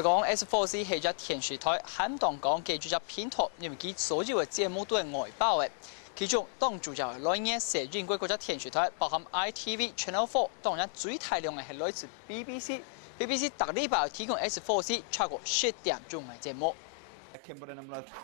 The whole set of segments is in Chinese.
我讲 S4C 係只電視台響當港嘅主隻片圖，因為佢所有嘅節目都係外包嘅。其中當主要來年攝影過嗰隻電視台，包含 ITV Channel 4，當然最大量嘅係來自 BBC。BBC 特禮拜提供 S4C 超過10點鐘嘅節目。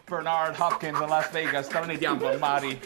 Bernard Hopkins in Las Vegas, stanno nei diavoli, Mari.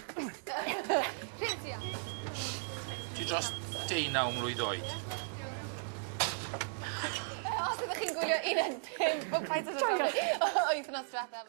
Ti just teina ymlwyddoed.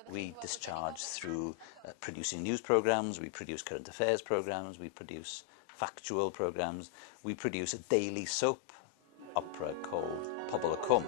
We discharge through producing news programmes, we produce current affairs programmes, we produce factual programmes, we produce a daily soap opera called Pobl y Cwm.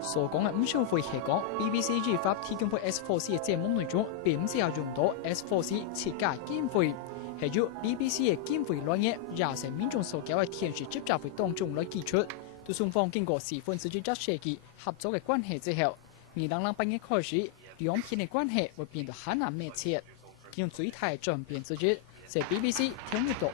所講嘅唔少會係講 BBC 依法提供俾 S4C 嘅節目內容，並唔是要用到 S4C 設計經費，係要 BBC 嘅經費來源也是民眾所交嘅電視節集會當中來寄出。對雙方經過4分之幾設計合作嘅關係之後，2008年開始，兩邊嘅關係會變得很難密切。其中最大嘅轉變之一係 BBC 投入到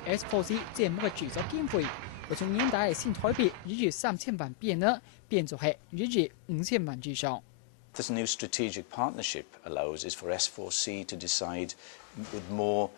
S4C 節目嘅製作經費。會從年代新台幣日3000萬變呢，變做係日5000萬以上。This new strategic partnership allows is for S4C to decide with more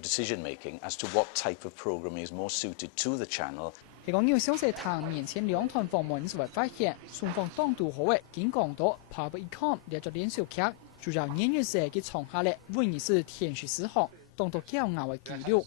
decision making as to what type of programming is more suited to the channel. 係講要消息談面前兩團訪問時會發現，雙方當度好嘅經講到 Pobl y Cwm 列咗連續劇，主要演員係佢創下咧威尼斯電視史上當到驕傲嘅紀錄。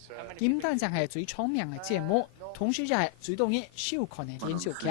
唔單止係最聰明嘅節目，同時就係最多人收看嘅連續劇。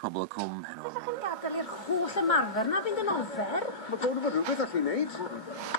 Pobl y Cwm heno. Gadael i'r holl ymarfer 'na fynd yn ofer. Mae dod o fod rhywbeth allu wneud.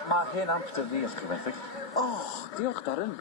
Mae hen amser ni ysgrifennu. Diolch Darren.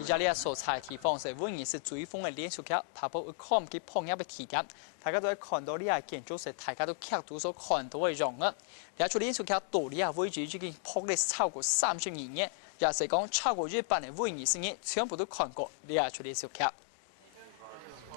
意大利所在地方是威尼斯最風嘅連續劇 Pobl y Cwm 嘅碰入嘅地點，大家都係看到呢個建築是大家都劇組所看到嘅樣嘅。呢出連續劇到呢個位置已經拍咗超過32年，也是講超過日本嘅威尼斯人全部都看過呢出連續劇。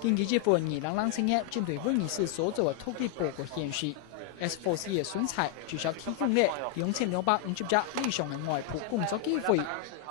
根據日本2007年針對威尼斯所做嘅統計報告顯示 ，S4C 嘅選材至少提供了2250隻以上嘅外部工作機會，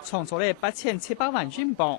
創造了8700萬英鎊，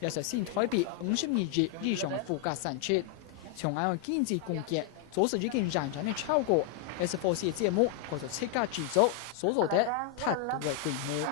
也是新台幣52億以上嘅附加產出。從按經濟貢獻，做事已經冉冉地超過 S4C 嘅節目或者設計製作所做的太多嘅規模。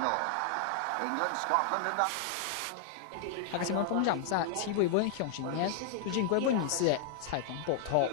下個新聞風站在7月份向前年，最近歸威尼斯嘅採訪報道。